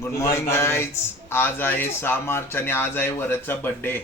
Good morning guys. आज आहे 6 मार्च आणि आज आहे वरदचा बर्थडे.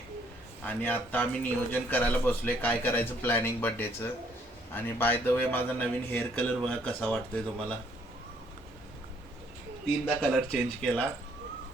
आणि आता आम्ही नियोजन करायला बसलोय काय करायचं प्लॅनिंग बर्थडेचं. आणि बाय द वे माझा नवीन हेअर कलर बघा कसा वाटतोय तुम्हाला. 3दा कलर चेंज केला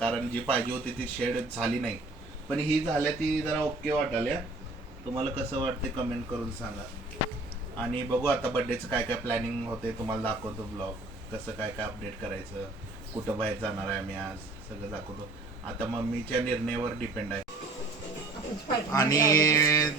कारण जी पाहिजे होती ती शेड झाली नाही, पण ही झाल्या ती जरा ओके वाटाल्या. तुम्हाला कसं वाटते कमेंट करून सांगा. आणि बघू आता बर्थडेचं काय काय प्लॅनिंग होते तुम्हाला दाखवतो. ब्लॉग कसं काय काय अपडेट करायचं, कुठं बाहेर जाणार आहे आम्ही आज सगळं दाखवतो. आता मम्मीच्या निर्णयावर डिपेंड आहे. आणि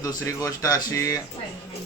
दुसरी गोष्ट अशी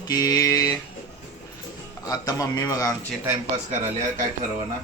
की आता मम्मी बघा आमची टाइमपास करायला काय ठरवणार.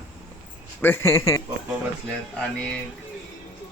पप्पा बसल्यात. आणि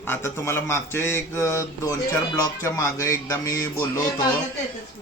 आता तुम्हाला मागच्या एक 2-4 ब्लॉगच्या मागे एकदा मी बोललो होतो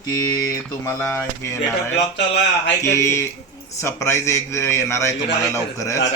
की तुम्हाला हे येणार आहे की सरप्राईज एक येणार आहे तुम्हाला लवकरच.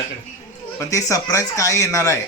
पण ते सरप्राईज काय येणार आहे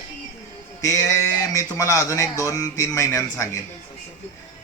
ते मी तुम्हाला अजून एक 2-3 महिन्यांनी सांगेन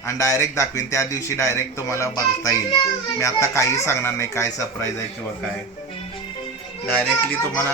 आणि डायरेक्ट दाखवेन. त्या दिवशी डायरेक्ट तुम्हाला बघता येईल. मी आता काही सांगणार नाही काय सरप्राईज आहे किंवा काय. डायरेक्टली तुम्हाला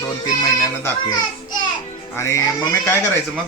2-3 महिन्यानं दाखवेन. आणि मग मी काय करायचं मग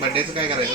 बर्थडेचं काय करायचं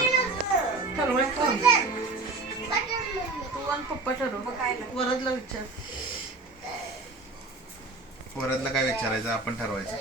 वरदला काय विचारायचं आपण ठरवायचं.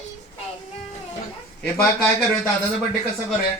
हे बा काय करूया दादाचा बर्थडे कसा करूया.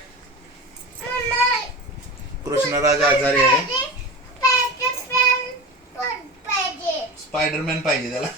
कृष्णराज आजारी आहे. स्पायडरमॅन पाहिजे त्याला.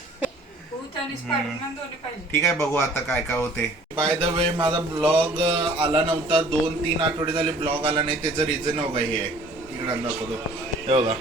ठीक आहे बघू आता काय काय होते. बाय द वे माझा ब्लॉग आला नव्हता 2-3 आठवडे झाले ब्लॉग आला नाही. त्याचं रिझन हो हे आहे इकडे दाखवतो. हे बघा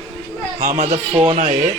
हा माझा फोन आहे.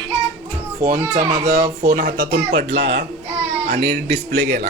फोनचा माझा फोन हातातून पडला आणि डिस्प्ले गेला.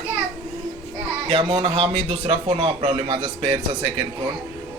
त्यामुळे हा मी दुसरा फोन वापरवले माझा स्पेअरचा सेकंड फोन.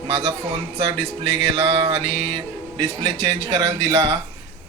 माझा फोनचा डिस्प्ले गेला आणि डिस्प्ले चेंज करायला दिला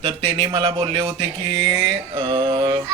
तर त्यांनी मला बोलले होते की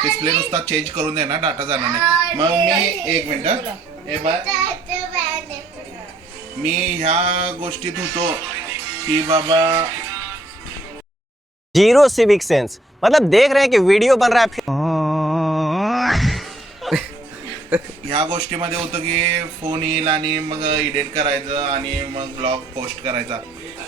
डिस्प्ले नुसता चेंज करून देणार डाटा जाणार नाही. मग मी एक मिनिट हे मी ह्या गोष्टीत होतो की बाबा जीरो सिविक सेंस मतलब देख रहे हैं कि वीडियो बन रहा है. ह्या गोष्टीमध्ये होतं की फोन येईल आणि मग एडिट करायचं आणि मग ब्लॉग पोस्ट करायचा.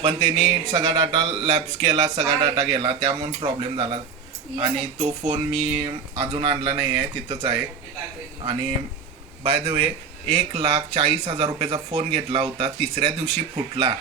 पण त्यांनी सगळा डाटा लॅप्स केला, सगळा डाटा गेला, त्यामुळे प्रॉब्लेम झाला. आणि तो फोन मी अजून आणला नाही आहे, तिथंच आहे. आणि बाय द वे 1,40,000 रुपयाचा फोन घेतला होता. तिसऱ्या दिवशी फुटला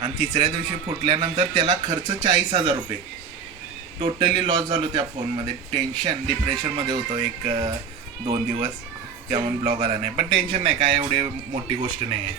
आणि तिसऱ्या दिवशी फुटल्यानंतर त्याला खर्च 40,000 रुपये. टोटली लॉस झालो त्या फोनमध्ये. टेन्शन डिप्रेशनमध्ये होतो 1-2 दिवस. त्यामुळे ब्लॉग आला नाही. पण टेन्शन नाही, काय एवढी मोठी गोष्ट नाही आहे.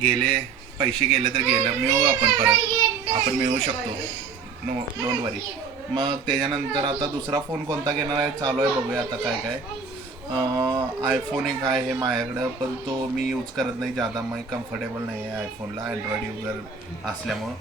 गेले पैसे गेले तर गेलं, मिळू आपण परत, आपण मिळवू शकतो. नो डोंट वरी. मग त्याच्यानंतर आता दुसरा फोन कोणता घेणार आहे चालू आहे, बघूया आता काय काय. आयफोन एक आहे माझ्याकडं पण तो मी यूज करत नाही जादा. मग कम्फर्टेबल नाही आहे आयफोनला, अँड्रॉइड युजर असल्यामुळं.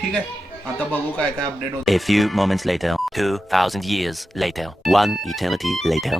ठीक आहे आता बघू काय काय अपडेट होतं. A few moments later, 2,000 years later, one eternity later.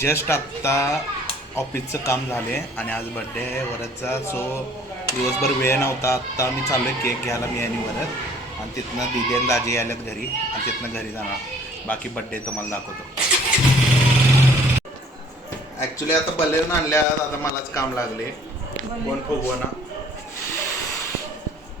Just आत्ता ऑफिसचं काम झाले आणि आज बड्डे आहे वरदचा. सो दिवसभर वेळ नव्हता. आत्ता मी चाललो आहे केक घ्यायला मी आणि वरद. आणि तिथनं दीदी आणि दाजी आल्यात घरी आणि तिथनं घरी जाणार. बाकी बड्डे तुम्हाला दाखवतो. ॲक्च्युली आता बलेरनं आणल्या, आता मलाच काम लागले. कोण फुगव ना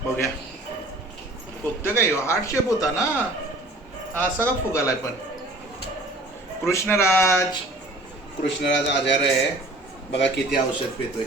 बघूया. फुगतं काय हार्ट शेप होता ना, असा का फुगालाय. पण कृष्णराज आजार आहे बघा, किती औषध पितोय.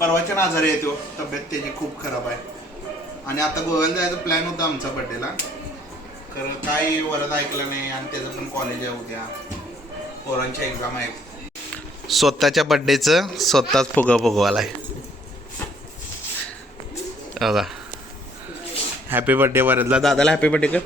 परवाच्या आजारी आहे तो, तब्येत त्याची खूप खराब आहे. आणि आता गोव्याला जायचं प्लॅन होता आमचा बड्डेला, तर काय वरद ऐकलं नाही. आणि त्याचं पण कॉलेज आहे उद्या, पोरांच्या एक्झाम आहेत. स्वतःच्या बड्डेचं स्वतःच फुगवालाय बघा. हॅपी बर्थडे वरदला. दादाला हॅपी बर्थडे कर.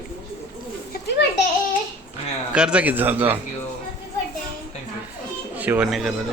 करजा की जा शिवण्य करत.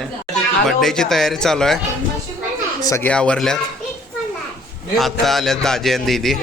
बर्थडेची तयारी चालू आहे. सगळे आवरल्यात. आता आल्यात दाजी आणि दीदी.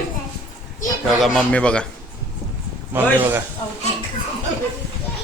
बघा मम्मी बघा, मम्मी बघा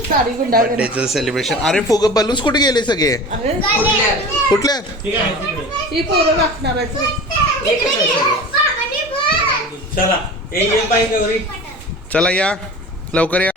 बर्थडेचं सेलिब्रेशन. अरे फुग बलून्स कुठे गेले सगळे. कुठल्यात चला या लवकर या.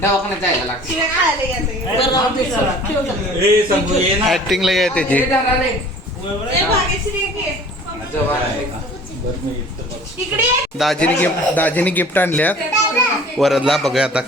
दवाखान्यात जायला लागते. ऍक्टिंग लय आहे त्याची. दाजीने गिफ्ट आणल्यात वरदला. बघा आता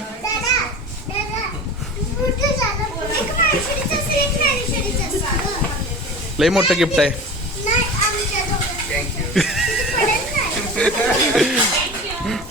लय मोठं गिफ्ट आहे.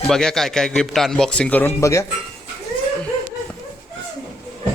बघा काय काय गिफ्ट अनबॉक्सिंग करून बघा.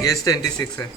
S26 आहे.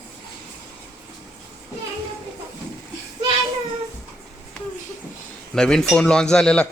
नवीन फोन लॉन्च झालेला.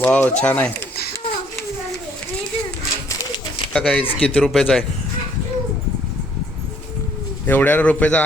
वाव छान आहे. काय किती रुपयाचा आहे? एवढ्या रुपयाचा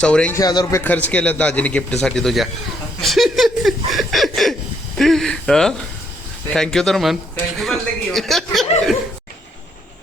84,000 रुपये खर्च केले दाजीने गिफ्टसाठी तुझ्या. थँक्यू तर म्हण.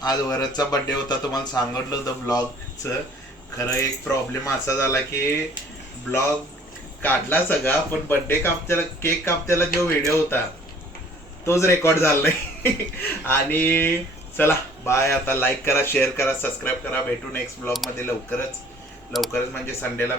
आज वरदचा बर्थडे होता. तुम्हाला सांगितलं होतं ब्लॉगचं. खरं एक प्रॉब्लेम असा झाला की ब्लॉग काढला सगळा, पण बर्थडे कापत्याला केक कापत्याला जो व्हिडिओ होता तोच रेकॉर्ड झाला नाही. आणि चला बाय. आता लाईक करा, शेअर करा, सबस्क्राईब करा. भेटू नेक्स्ट ब्लॉगमध्ये लवकरच म्हणजे संडेला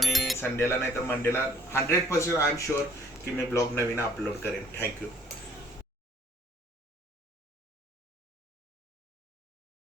नाही तर मंडेला 100% आय एम शुअर की मी ब्लॉग नवीन अपलोड करेन. थँक्यू.